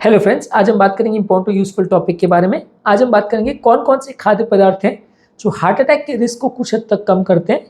Hello friends, आज हम बात करेंगे इंपॉर्टेंट यूजफुल टॉपिक के बारे में। आज हम बात करेंगे कौन कौन से खाद्य पदार्थ हैं जो हार्ट अटैक के रिस्क को कुछ हद तक कम करते हैं।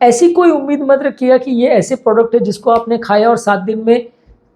ऐसी कोई उम्मीद मत रखिएगा कि ये ऐसे प्रोडक्ट है जिसको आपने खाया और 7 दिन में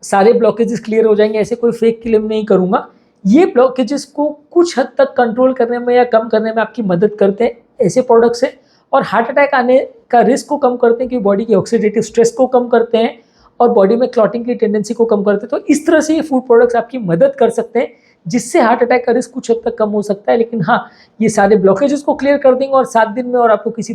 सारे ब्लॉकेजेस क्लियर हो जाएंगे। ऐसे कोई फेक क्लेम नहीं करूंगा। ये ब्लॉकेजेस को कुछ हद तक कंट्रोल करने में या कम करने में आपकी मदद करते हैं ऐसे प्रोडक्ट्स हैं, और हार्ट अटैक आने का रिस्क को कम करते हैं कि बॉडी की ऑक्सीडेटिव स्ट्रेस को कम करते हैं और बॉडी में क्लॉटिंग की टेंडेंसी को कम करते हैं। तो इस तरह से ये फूड प्रोडक्ट्स आपकी मदद कर सकते हैं जिससे हार्ट अटैक का रिस्क कुछ हद तक कम हो सकता है। लेकिन हाँ, ये सारे ब्लॉकेजेस को क्लियर कर देंगे और 7 दिन में, और आपको किसी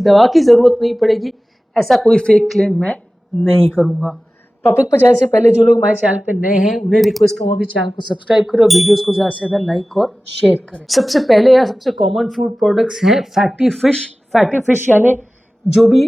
दवा की ज़रूरत नहीं पड़ेगी, ऐसा कोई फेक क्लेम मैं नहीं करूँगा। टॉपिक पर जाने से पहले जो लोग हमारे चैनल पे नए हैं उन्हें रिक्वेस्ट करूँगा कि चैनल को सब्सक्राइब करें और वीडियोस को ज़्यादा से ज़्यादा लाइक और शेयर करें। सबसे पहले या सबसे कॉमन फूड प्रोडक्ट्स हैं फैटी फिश। फैटी फिश यानी जो भी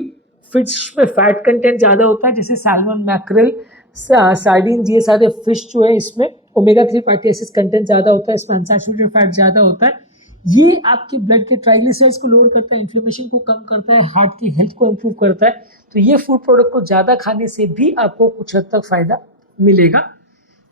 फिश में फैट कंटेंट ज़्यादा होता है, जैसे सैल्मन, मैक्रेल, सार्डिन, ये सारे फिश जो है इसमें ओमेगा 3 फैटी एसिड्स कंटेंट ज़्यादा होता है, इसमें अनसैचुरेटेड फैट ज़्यादा होता है। ये आपके ब्लड के ट्राइग्लिसराइड्स को लोअर करता है, इन्फ्लेमेशन को कम करता है, हार्ट की हेल्थ को इम्प्रूव करता है। तो ये फूड प्रोडक्ट को ज़्यादा खाने से भी आपको कुछ हद तक फ़ायदा मिलेगा।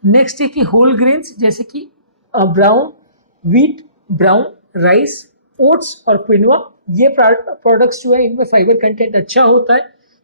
नेक्स्ट है कि होल ग्रेन्स, जैसे कि brown wheat, brown rice, oats और क्विनोआ, ये प्रोडक्ट्स जो है इनमें फाइबर कंटेंट अच्छा होता है,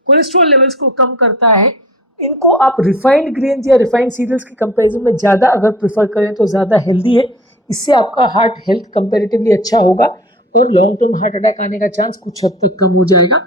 कोलेस्ट्रॉल लेवल्स को कम करता है। इनको आप रिफाइंड ग्रेन्स या रिफाइंड सीरियल्स के कंपैरिजन में ज़्यादा अगर प्रेफर करें तो ज़्यादा हेल्दी है। इससे आपका हार्ट हेल्थ कंपैरेटिवली अच्छा होगा और लॉन्ग टर्म हार्ट अटैक आने का चांस कुछ हद तक कम हो जाएगा।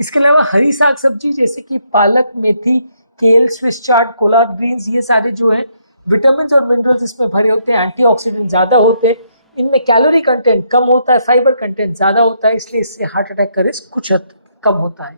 इसके अलावा हरी साग सब्जी जैसे कि पालक, मेथी, केल, स्विस चार्ड, कोलार्ड ग्रीन्स, ये सारे जो है विटामिन और मिनरल्स इसमें भरे होते हैं, एंटीऑक्सीडेंट ज़्यादा होते हैं, इनमें कैलोरी कंटेंट कम होता है, फाइबर कंटेंट ज़्यादा होता है, इसलिए इससे हार्ट अटैक का रिस्क कुछ हद तक कम होता है।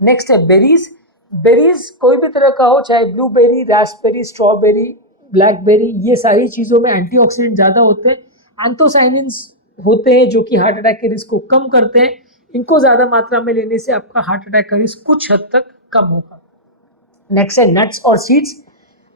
नेक्स्ट है बेरीज। बेरीज कोई भी तरह का हो, चाहे ब्लूबेरी, रास्पबेरी, स्ट्रॉबेरी, ब्लैकबेरी, ये सारी चीज़ों में एंटीऑक्सीडेंट ज़्यादा होते हैं, एंथोसाइनिन्स होते हैं जो कि हार्ट अटैक के रिस्क को कम करते हैं। इनको ज़्यादा मात्रा में लेने से आपका हार्ट अटैक का रिस्क कुछ हद तक कम होगा। नेक्स्ट है नट्स और सीड्स।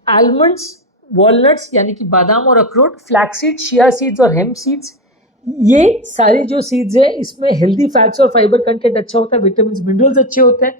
आलमंड्स, वॉलनट्स यानी कि बादाम और अखरोट, फ्लैक्स सीड्स, चिया सीड्स और हेम्प सीड्स, ये सारी जो सीड्स है इसमें हेल्दी फैट्स और फाइबर कंटेंट अच्छा होता है, विटामिन मिनरल्स अच्छे होते हैं।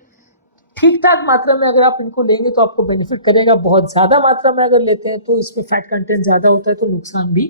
ठीक ठाक मात्रा में अगर आप इनको लेंगे तो आपको बेनिफिट करेगा। बहुत ज़्यादा मात्रा में अगर लेते हैं तो इसमें फैट कंटेंट ज़्यादा होता है तो नुकसान भी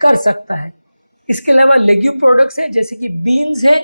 कर सकता है। इसके अलावा लेग्यूम प्रोडक्ट्स है जैसे कि बीन्स है,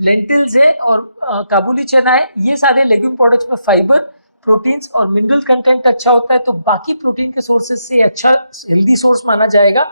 लेंटिल्स है और काबुली चना है। ये सारे लेग्यूम प्रोडक्ट्स में फाइबर, प्रोटीन्स और मिनरल कंटेंट अच्छा होता है, तो बाकी प्रोटीन के सोर्सेज से अच्छा हेल्दी सोर्स माना जाएगा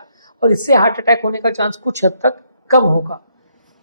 और इससे हार्ट अटैक होने का चांस कुछ हद तक कम होगा।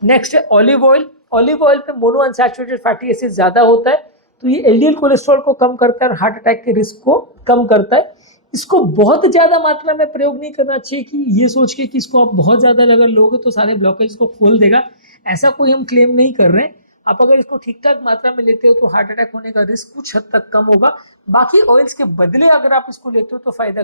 नेक्स्ट है ऑलिव ऑयल। ऑलिव ऑयल में मोनो अनसैचुरेटेड फैटी एसिड ज़्यादा होता है, तो ये एलडीएल कोलेस्ट्रॉल को कम करता है और हार्ट अटैक के रिस्क को कम करता है। इसको बहुत ज़्यादा मात्रा में प्रयोग नहीं करना चाहिए कि ये सोच के कि इसको आप बहुत ज़्यादा अगर लोगे तो सारे ब्लॉकेज को खोल देगा, ऐसा कोई हम क्लेम नहीं कर रहे हैं। आप अगर इसको ठीक ठाक मात्रा में लेते हो तो हार्ट अटैक होने का रिस्क कुछ हद तक कम होगा। बाकी ऑयल्स के बदले अगर आप इसको लेते हो तो फायदा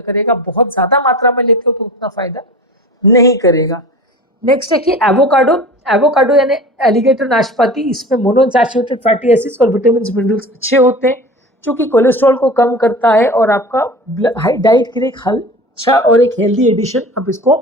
करेगा, बहुत ज़्यादा मात्रा में लेते हो तो उतना फायदा नहीं करेगा। नेक्स्ट है कि एवोकाडो। एवोकाडो यानी एलिगेटर नाशपाती, इसमें मोनोअनसैचुरेटेड फैटी एसिड्स और विटामिन मिनरल्स अच्छे होते हैं जो कि कोलेस्ट्रॉल को कम करता है और आपका डाइट के लिए एक अच्छा और एक हेल्दी एडिशन आप इसको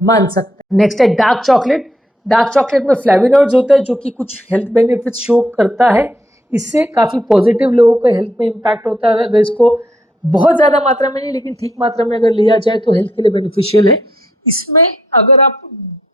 मान सकते हैं। नेक्स्ट है डार्क चॉकलेट। डार्क चॉकलेट में फ्लेवोनॉइड्स होता है जो कि कुछ हेल्थ बेनिफिट्स शो करता है, इससे काफ़ी पॉजिटिव लोगों के हेल्थ में इम्पैक्ट होता है। अगर इसको बहुत ज़्यादा मात्रा में नहीं लेकिन ठीक मात्रा में अगर लिया जाए तो हेल्थ के लिए बेनिफिशियल है। इसमें अगर आप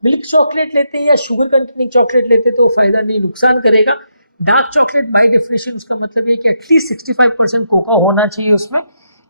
मिल्क चॉकलेट लेते हैं या शुगर कंटेनिंग चॉकलेट लेते हैं तो फायदा नहीं, नुकसान करेगा। डार्क चॉकलेट बाय डेफिनेशन उसका मतलब है कि एटलीस्ट 65% कोका होना चाहिए, उसमें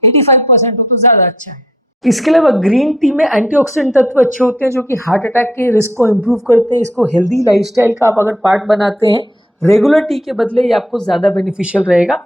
85% हो तो ज़्यादा अच्छा है। इसके अलावा ग्रीन टी में एंटीऑक्सीडेंट तत्व अच्छे होते हैं जो कि हार्ट अटैक के रिस्क को इम्प्रूव करते हैं। इसको हेल्दी लाइफस्टाइल का आप अगर पार्ट बनाते हैं रेगुलर टी के बदले, ये आपको ज़्यादा बेनिफिशियल रहेगा।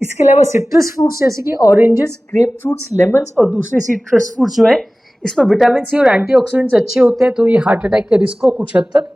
इसके अलावा सिट्रस फ्रूट्स जैसे कि ऑरेंजेस, ग्रेप फ्रूट्स, लेमन्स और दूसरे सिट्रस फ्रूट्स जो है इसमें विटामिन सी और एंटीऑक्सीडेंट्स अच्छे होते हैं, तो ये हार्ट अटैक के रिस्क को कुछ हद तक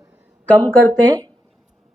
कम करते हैं।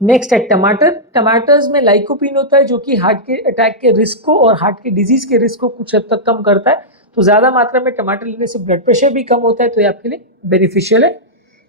नेक्स्ट है टमाटर। टमाटर्स में लाइकोपीन होता है जो कि हार्ट के अटैक के रिस्क को और हार्ट के डिजीज के रिस्क को कुछ हद तक कम करता है, तो ज़्यादा मात्रा में टमाटर लेने से ब्लड प्रेशर भी कम होता है, तो ये आपके लिए बेनिफिशियल है।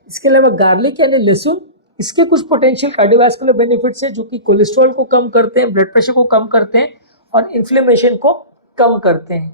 इसके अलावा गार्लिक यानी लहसुन, इसके कुछ पोटेंशियल कार्डियोवास्कुलर बेनिफिट्स हैं जो कि कोलेस्ट्रॉल को कम करते हैं, ब्लड प्रेशर को कम करते हैं और इन्फ्लेमेशन को कम करते हैं।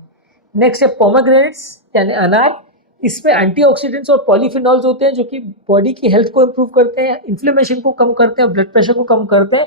नेक्स्ट है पोमेग्रेनेट्स यानी अनार। इसमें एंटीऑक्सीडेंट्स और पॉलीफिनॉल्स होते हैं जो कि बॉडी की हेल्थ को इम्प्रूव करते हैं, इन्फ्लेमेशन को कम करते हैं और ब्लड प्रेशर को कम करते हैं,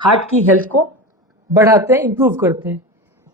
हार्ट की हेल्थ को बढ़ाते हैं, इम्प्रूव करते हैं।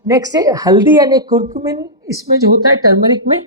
नेक्स्ट है हल्दी यानी कुर्कुमिन। इसमें जो होता है टर्मरिक में,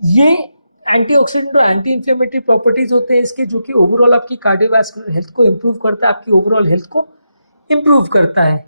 ये एंटीऑक्सीडेंट और एंटी इन्फ्लेमेटरी प्रॉपर्टीज होते हैं इसके, जो कि ओवरऑल आपकी कार्डियोवैस्कुलर हेल्थ को इम्प्रूव करता है, आपकी ओवरऑल हेल्थ को इम्प्रूव करता है।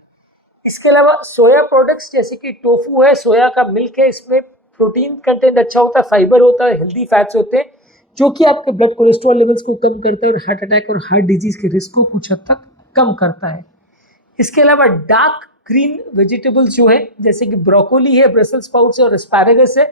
इसके अलावा सोया प्रोडक्ट्स जैसे कि टोफू है, सोया का मिल्क है, इसमें प्रोटीन कंटेंट अच्छा होता है, फाइबर होता है, हेल्दी फैट्स होते हैं, जो कि आपके ब्लड कोलेस्ट्रॉल लेवल्स को कम करता है और हार्ट अटैक और हार्ट डिजीज के रिस्क को कुछ हद तक कम करता है। इसके अलावा डार्क ग्रीन वेजिटेबल्स जो है, जैसे कि ब्रोकोली है, ब्रसेल्स स्प्राउट्स है और एस्पैरागस है,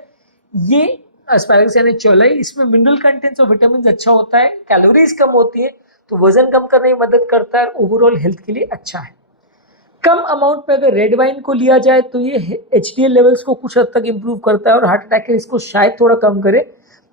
ये एस्पैरागस यानी चौलाई, इसमें मिनरल कंटेंट्स और विटामिन अच्छा होता है, कैलोरीज कम होती है, तो वजन कम करने में मदद करता है और ओवरऑल हेल्थ के लिए अच्छा है। कम अमाउंट में अगर रेड वाइन को लिया जाए तो ये HDL लेवल्स को कुछ हद तक इंप्रूव करता है और हार्ट अटैक के रिस्क को शायद थोड़ा कम करे,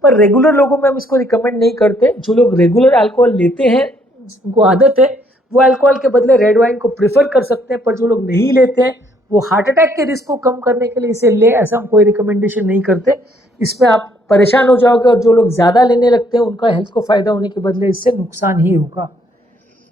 पर रेगुलर लोगों में हम इसको रिकमेंड नहीं करते। जो लोग रेगुलर अल्कोहल लेते हैं, जिनको आदत है, वो अल्कोहल के बदले रेड वाइन को प्रेफर कर सकते हैं, पर जो लोग नहीं लेते हैं वो हार्ट अटैक के रिस्क को कम करने के लिए इसे ले, ऐसा हम कोई रिकमेंडेशन नहीं करते। इसमें आप परेशान हो जाओगे और जो लोग ज़्यादा लेने लगते हैं उनका हेल्थ को फ़ायदा होने के बदले इससे नुकसान ही होगा।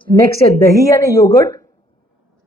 नेक्स्ट है दही यानी yogurt.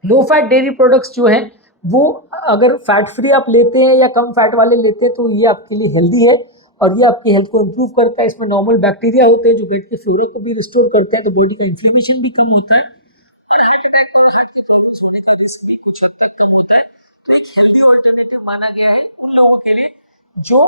Low fat dairy products जो हैं वो अगर फैट फ्री आप लेते हैं या कम फैट वाले लेते हैं तो ये आपके लिए हेल्दी है और ये आपकी हेल्थ को इम्प्रूव करता है। इसमें नॉर्मल बैक्टीरिया होते हैं जो ब्लड के फ्लोरा को भी रिस्टोर करते हैं, तो बॉडी का इन्फ्लेमेशन भी कम होता है और हार्ट अटैक और हार्ट के प्रॉब्लम्स होने का रिस्क भी कुछ हद तक कम होता है। तो एक हेल्दी ऑल्टरनेटिव माना गया है उन लोगों के लिए जो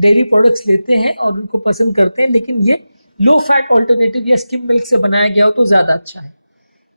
डेयरी प्रोडक्ट्स लेते हैं और उनको पसंद करते हैं, लेकिन ये लो फैट ऑल्टरनेटिव या स्किम मिल्क से बनाया गया हो तो ज़्यादा अच्छा है।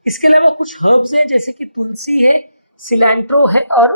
इसके अलावा कुछ हर्ब्स हैं जैसे कि तुलसी है, सिलेंट्रो है और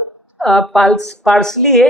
पार्सली है।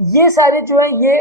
ये सारे जो है ये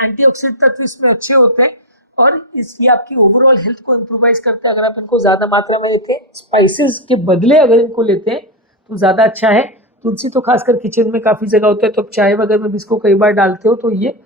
एंटीऑक्सीडेंट तत्व इसमें अच्छे होते हैं और ये आपकी ओवरऑल हेल्थ को इम्प्रूवाइज करते हैं अगर आप इनको ज़्यादा मात्रा में लेते हैं। स्पाइसेस के बदले अगर इनको लेते हैं तो ज़्यादा अच्छा है। तुलसी तो खासकर किचन में काफ़ी जगह होता है, तो आप चाय वगैरह में भी इसको कई बार डालते हो तो ये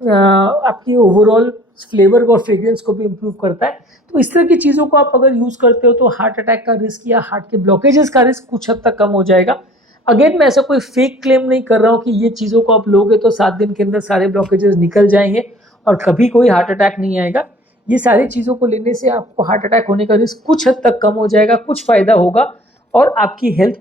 आपकी ओवरऑल फ्लेवर और फ्रेग्रेंस को भी इम्प्रूव करता है। तो इस तरह की चीज़ों को आप अगर यूज़ करते हो तो हार्ट अटैक का रिस्क या हार्ट के ब्लॉकेजेस का रिस्क कुछ हद तक कम हो जाएगा। अगेन मैं ऐसा कोई फेक क्लेम नहीं कर रहा हूँ कि ये चीज़ों को आप लोगे तो 7 दिन के अंदर सारे ब्लॉकेजेस निकल जाएंगे और कभी कोई हार्ट अटैक नहीं आएगा। ये सारी चीज़ों को लेने से आपको हार्ट अटैक होने का रिस्क कुछ हद तक कम हो जाएगा, कुछ फ़ायदा होगा और आपकी हेल्थ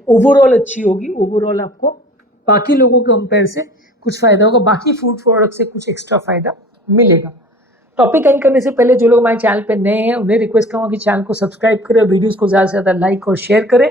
ओवरऑल अच्छी होगी। ओवरऑल आपको बाकी लोगों के कंपेयर से कुछ फ़ायदा होगा, बाकी फूड प्रोडक्ट से कुछ एक्स्ट्रा फ़ायदा मिलेगा। टॉपिक एंड करने से पहले जो लोग हमारे चैनल पे नए हैं उन्हें रिक्वेस्ट करूँगा कि चैनल को सब्सक्राइब करें और वीडियोस को ज़्यादा से ज़्यादा लाइक और शेयर करें।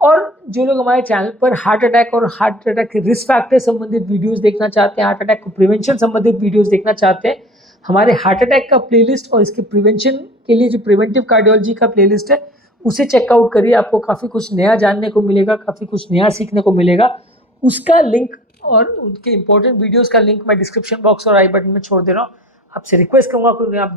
और जो लोग हमारे चैनल पर हार्ट अटैक और हार्ट अटैक के रिस्क फैक्टर संबंधित वीडियोस देखना चाहते हैं, हार्ट अटैक को प्रिवेंशन संबंधित वीडियोस देखना चाहते हैं, हमारे हार्ट अटैक का प्लेलिस्ट और इसके प्रिवेंशन के लिए जो प्रिवेंटिव कार्डियोलॉजी का प्लेलिस्ट है उसे चेकआउट करिए। आपको काफ़ी कुछ नया जानने को मिलेगा, काफ़ी कुछ नया सीखने को मिलेगा। उसका लिंक और उनके इंपॉर्टेंट वीडियोस का लिंक मैं डिस्क्रिप्शन बॉक्स और आई बटन में छोड़ दे रहा हूँ। आपसे रिक्वेस्ट करूँगा कि उन्हें आप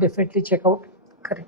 डेफिनेटली चेकआउट करें।